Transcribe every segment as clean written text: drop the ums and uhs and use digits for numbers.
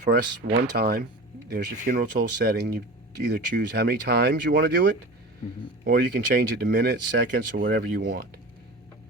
press one time. There's your funeral toll setting. You either choose how many times you want to do it, or you can change it to minutes, seconds, or whatever you want.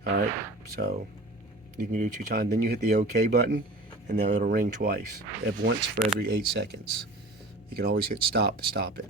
All right, so you can do 2 times. Then you hit the OK button, and then it'll ring twice, once for every 8 seconds. You can always hit stop to stop it.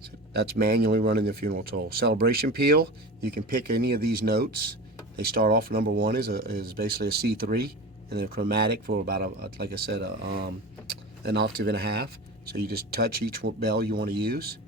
So that's manually running the funeral toll. Celebration peal, you can pick any of these notes. They start off, number 1 is basically a C3, and they're chromatic for about, like I said, an octave and a half. So you just touch each bell you want to use,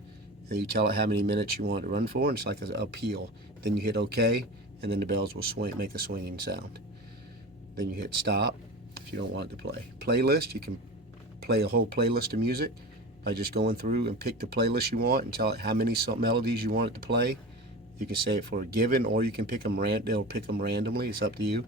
and you tell it how many minutes you want it to run for, and it's like a peal. Then you hit OK, and then the bells will swing, make a swinging sound. Then you hit stop if you don't want it to play. Playlist, you can play a whole playlist of music by just going through and pick the playlist you want and tell it how many melodies you want it to play. You can say it for a given, or you can pick them they'll pick them randomly. It's up to you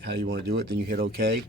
how you want to do it. Then you hit OK,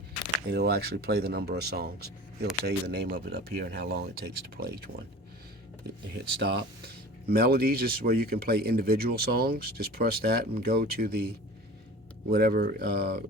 and it'll actually play the number of songs. It'll tell you the name of it up here and how long it takes to play each one. You hit stop. Melodies, this is where you can play individual songs. Just press that and go to the whatever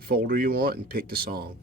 folder you want and pick the song.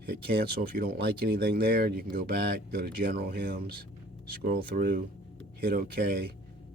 Hit cancel if you don't like anything there, and you can go back, go to general hymns, scroll through, hit OK,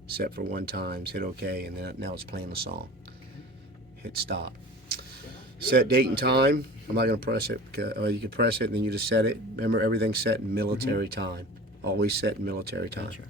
set for 1 time, hit OK, and then now it's playing the song. Hit stop. Set date and time. I'm not going to press it. You can press it and then you just set it. Remember, everything's set in military time. Always set in military time. Gotcha.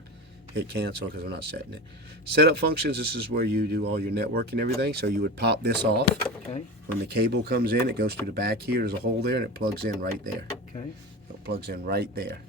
Hit cancel because we're not setting it. Setup functions, this is where you do all your network and everything. So you would pop this off. Okay. When the cable comes in, it goes through the back here. There's a hole there, and it plugs in right there. Okay. It plugs in right there.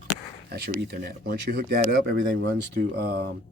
That's your Ethernet. Once you hook that up, everything runs through,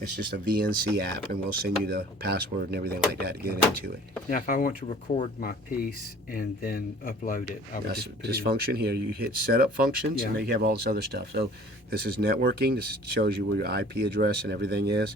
it's just a VNC app, and we'll send you the password and everything like that to get into it. Now, if I want to record my piece and then upload it, I would That's just put this it function here. You hit setup functions, Yeah. and then you have all this other stuff. So this is networking. This shows you where your IP address and everything is,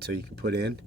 so you can put in.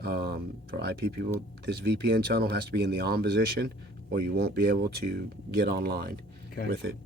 For IP people, this VPN tunnel has to be in the on position, or you won't be able to get online with it.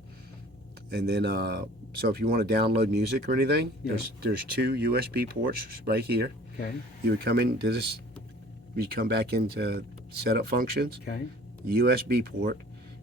And then, so if you want to download music or anything, there's 2 USB ports right here. Okay. You would come in to this. You come back into setup functions. Okay. USB port,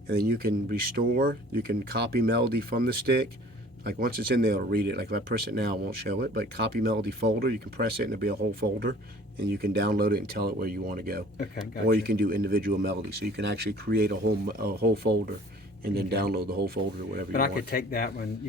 and then you can restore. You can copy melody from the stick. Like once it's in there, it'll read it. Like if I press it now, it won't show it. But copy melody folder, you can press it and it'll be a whole folder, and you can download it and tell it where you want to go. Okay, gotcha. Or you can do individual melodies, so you can actually create a whole folder and then download the whole folder or whatever you want. But I could take that one,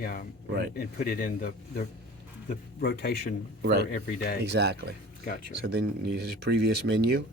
Right. and put it in the rotation for Right. every day. Exactly. Gotcha. So then use previous menu.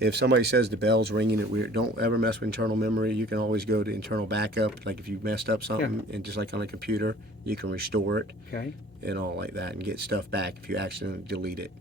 If somebody says the bell's ringing it weird, don't ever mess with internal memory. You can always go to internal backup. Like if you messed up something, and just like on a computer, you can restore it Okay. and all like that, and get stuff back if you accidentally delete it.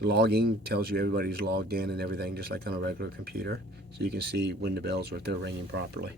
Logging tells you everybody's logged in and everything, just like on a regular computer. So you can see when the bells are, if they're ringing properly.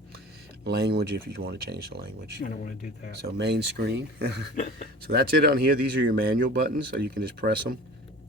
Language, if you want to change the language. I don't want to do that. So main screen. So that's it on here. These are your manual buttons, so you can just press them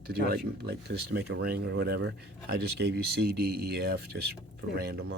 to do like just to make a ring or whatever. I just gave you C, D, E, F just for random.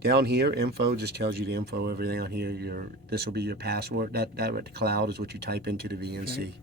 Down here, info just tells you the info, everything on here. This will be your password. That at the cloud is what you type into the VNC. Okay.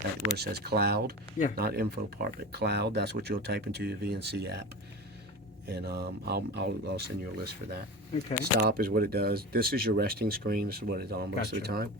That where it says cloud, not info part, but cloud. That's what you'll type into your VNC app. And I'll send you a list for that. Okay. Stop is what it does. This is your resting screen. This is what it's on most of the time.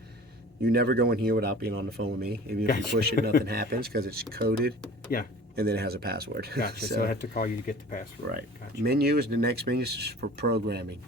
You never go in here without being on the phone with me. Even if you push it, nothing happens because it's coded. Yeah. And then it has a password. Gotcha. So I have to call you to get the password. Right. Gotcha. Menu is the next menu. This is for programming.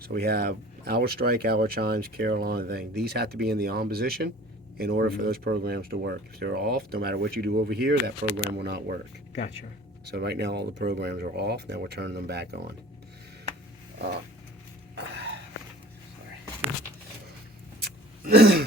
So we have hour strike, hour chimes, Carillon, and thing. These have to be in the on position in order for those programs to work. If they're off, no matter what you do over here, that program will not work. Gotcha. So right now all the programs are off. Now we're turning them back on. Sorry.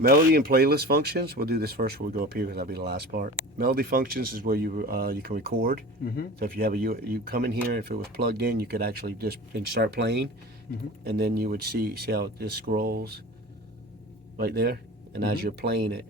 Melody and playlist functions. We'll do this first before we go up here because that'll be the last part. Melody functions is where you can record. So if you have you come in here, if it was plugged in, you could actually just start playing, and then you would see how it just scrolls right there, and as you're playing it.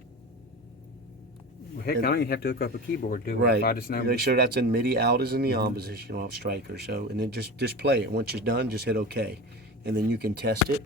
Well, heck, I don't even have to hook up a keyboard, do I? Right. If I just know. Make sure that's in MIDI. Out is in the on position. You don't have striker. So and then just play it. Once you're done, just hit OK, and then you can test it.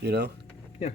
You know. Yeah.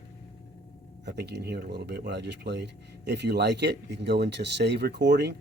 I think you can hear it a little bit what I just played. If you like it, you can go into save recording,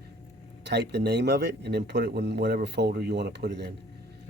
type the name of it, and then put it in whatever folder you want to put it in.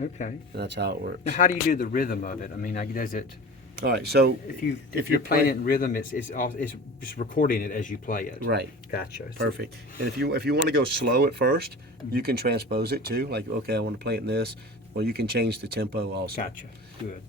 Okay. And that's how it works. Now, how do you do the rhythm of it? I mean, does it? All right, so If If you're you're playing play- it in rhythm, it's just recording it as you play it. right, Gotcha. So- perfect. And if you want to go slow at first, you can transpose it too. Like, okay, I want to play it in this. Well, you can change the tempo also. Gotcha. Good.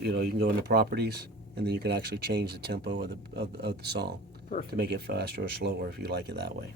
You know, you can go into properties, and then you can actually change the tempo of the song to Perfect. make it faster or slower if you like it that way,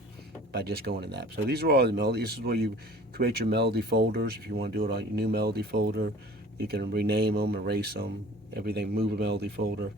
by just going in that. So these are all the melodies. This is where you create your melody folders. If you want to do it on your new melody folder, you can rename them, erase them, everything. Move a melody folder,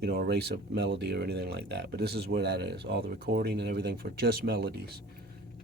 you know, erase a melody or anything like that. But this is where that is, all the recording and everything for just melodies.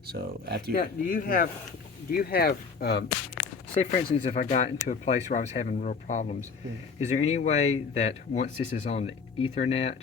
So after you, Yeah. Do you have? Say, for instance, if I got into a place where I was having real problems, is there any way that once this is on the Ethernet,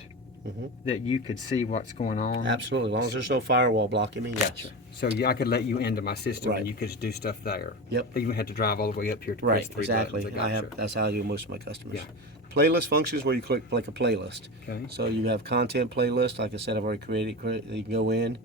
Mhm. that you could see what's going on? absolutely, as long as there's no firewall blocking me, yes. So yeah, I could let you into my system Right. and you could just do stuff there. Yep. You wouldn't have to drive all the way up here to Right, press 3 exactly. buttons. I gotcha. have. That's how I do most of my customers. Yeah. Playlist functions where you click like a playlist. Okay. So you have content playlist. Like I said, I've already created. You can go in,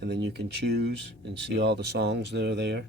and then you can choose and see all the songs that are there.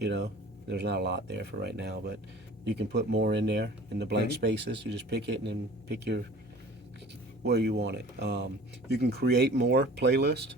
You know, there's not a lot there for right now, but you can put more in there in the blank Okay. spaces. You just pick it and then pick your where you want it. You can create more playlist.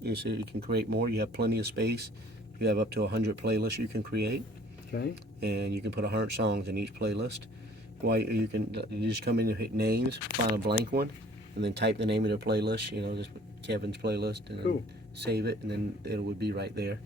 You see, you can create more. You have plenty of space. You have up to 100 playlists you can create, Okay. and you can put 100 songs in each playlist. Why you just come in and hit names, find a blank one, and then type the name of the playlist. You know, just put Kevin's playlist, and Cool. then save it, and then it would be right there.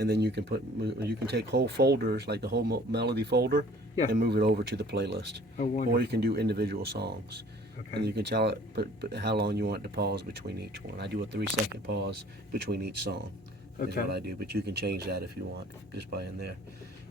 And then you can take whole folders, like the whole melody folder, Yeah. and move it over to the playlist. Oh, Or wonderful. you can do individual songs. Okay. And you can tell it but how long you want to pause between each one. I do a 3-second pause between each song. Is Okay. what I do, but you can change that if you want, just by in there.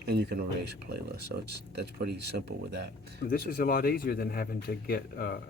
And you can erase a playlist, so that's pretty simple with that. Well, this is a lot easier than having to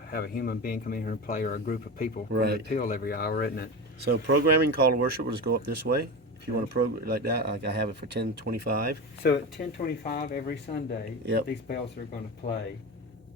have a human being come in here and play, or a group of people from the Right. till every hour, isn't it? So programming call to worship will just go up this way. If you want to program like that, like I have it for 10:25. So at 10:25 every Sunday, Yep. these bells are going to play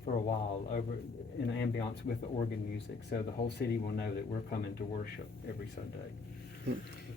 for a while over in the ambiance with the organ music, so the whole city will know that we're coming to worship every Sunday.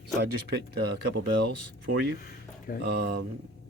So I just picked a couple bells for you, Okay.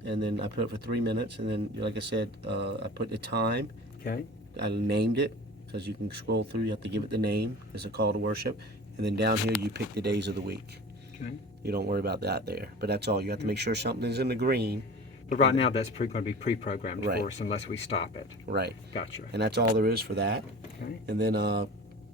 and then I put it for 3 minutes, and then like I said, I put the time. Okay. I named it because you can scroll through. You have to give it the name. It's a call to worship, and then down here you pick the days of the week. Okay. You don't worry about that there, but that's all. You have to make sure something's in the green. But right now, that's going to be pre-programmed Right. for us unless we stop it. Right. Gotcha. And that's all there is for that. Okay. And then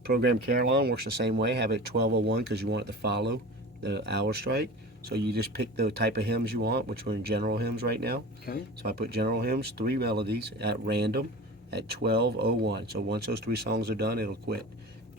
program Carillon works the same way. Have it 12:01 because you want it to follow the hour strike. So you just pick the type of hymns you want, which we're in general hymns right now. Okay. So I put general hymns, 3 melodies at random at 12:01. So once those 3 songs are done, it'll quit.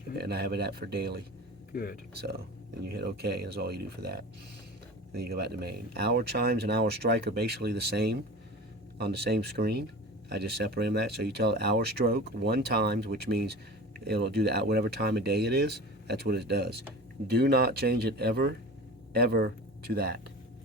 Okay. And I have it at for daily. Good. So then you hit OK, is all you do for that. Then you go back to main. Hour chimes and hour strike are basically the same on the same screen. I just separate them that. So you tell hour stroke 1 times, which means it'll do that whatever time of day it is. That's what it does. Do not change it ever to that.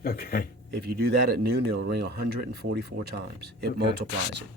Okay. If you do that at noon, it'll ring 144 times. It Okay. multiplies it.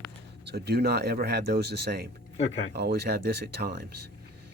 So do not ever have those the same. Okay. Always have this at times.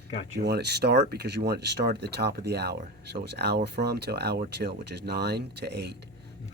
Gotcha. You want it start because you want it to start at the top of the hour. So it's hour from till hour till, which is 9 to 8.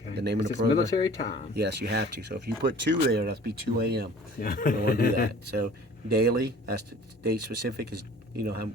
Okay. the name of the It's program? military time. Yes, you have to. So if you put 2 there, that's be 2 a.m. Yeah. You don't want to do that. So daily, that's the date specific is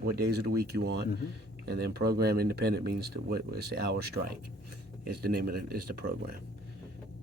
what days of the week you want, and then program independent means what is the hour strike, is the name of is the program.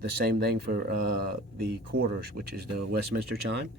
The same thing for the quarters, which is the Westminster chime.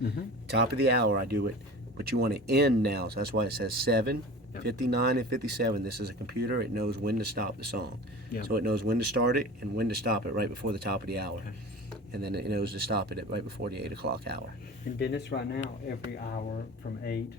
Top of the hour, I do it, but you want to end now, so that's why it says 7, Yep. 59, and 57. This is a computer. It knows when to stop the song. Yep. So it knows when to start it and when to stop it right before the top of the hour. Okay. And then it knows to stop it at right before the 8 o'clock hour. And Dennis, right now, every hour from 9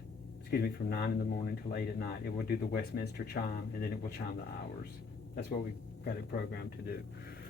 in the morning till 8 at night, it will do the Westminster chime, and then it will chime the hours. That's what we've got it programmed to do.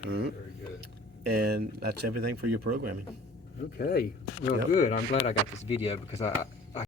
Mhm. Very good. And that's everything for your programming. Okay. Well, Yep. good. I'm glad I got this video because